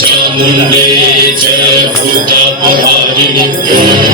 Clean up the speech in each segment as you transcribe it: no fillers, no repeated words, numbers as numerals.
चामुंडे जय भूतापहारिणि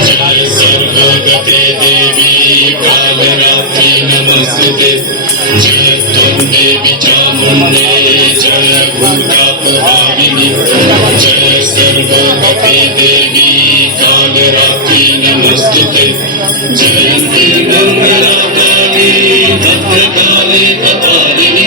जय सर्वगते देवी कालरात्रि नमस्ते जय त्वं देवी चामुंडे जय भूतापहारिणि जय सर्वगते देवी कालरात्रि नमस्ते जयन्ती मंगलाकाली भद्रकाली कपालिनी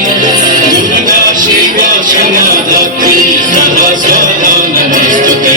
दुर्गा शिवा क्षमा धात्री सदा सदा नमस्ते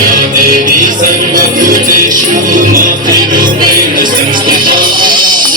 या देवी सर्वभूतेषु मातृरूपेण संस्थिता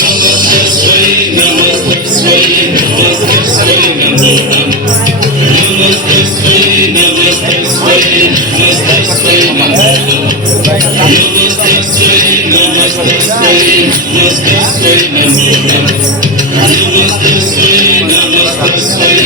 नमस्तस्मै नमस्तस्मै नमस्तस्मै नमो नमः नमस्तस्मै नमस्तस्मै नमस्तस्मै नमो नमः नमस्तस्मै नमस्तस्मै नमस्तस्मै नमो नमः नमस्तस्मै नमस्तस्मै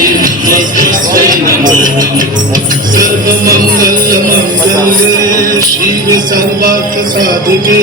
नमस्तस्मै नमो नमः सर्वमंगल मंगले शिव सर्वार्थ साधिके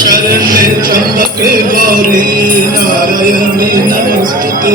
शरण्ये त्र्यंबके गौरी नारायणी नमस्ते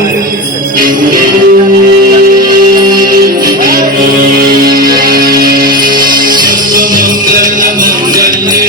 सर्वमंगल मंगले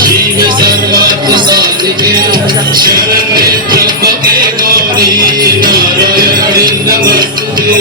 शिव सर्वार्थ साधिके शरण्ये त्र्यंबके गौरी नारायणी नमस्ते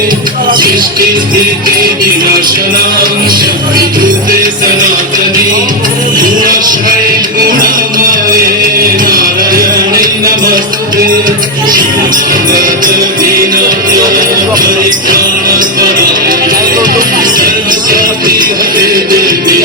सृष्टि स्थिति विनाशनां शक्तिभूते सनातनी गुणश्रय गुणमये नारायणी नमस्ते शरणगत दीनाथ परित्राणपरायणे सर्वशक्ति हरे देवी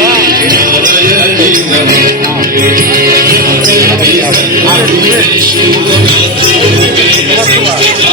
नारायणी नमस्ते देवी सर्वभूतेषु मातृरूपेण संस्थिता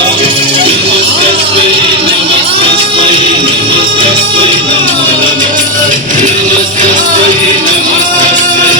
नमस्तस्मै नमस्तस्मै नमस्तस्मै नमो नमः नमस्तस्मै नमस्तस्मै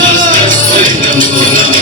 नमस्तस्मै नमो नमः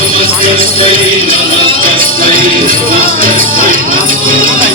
नमस्तस्मै नमस्तस्मै नमस्तस्मै नमो नमः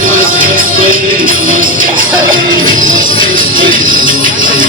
नमस्तस्मै नमस्तस्मै नमस्तस्मै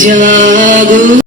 जागो।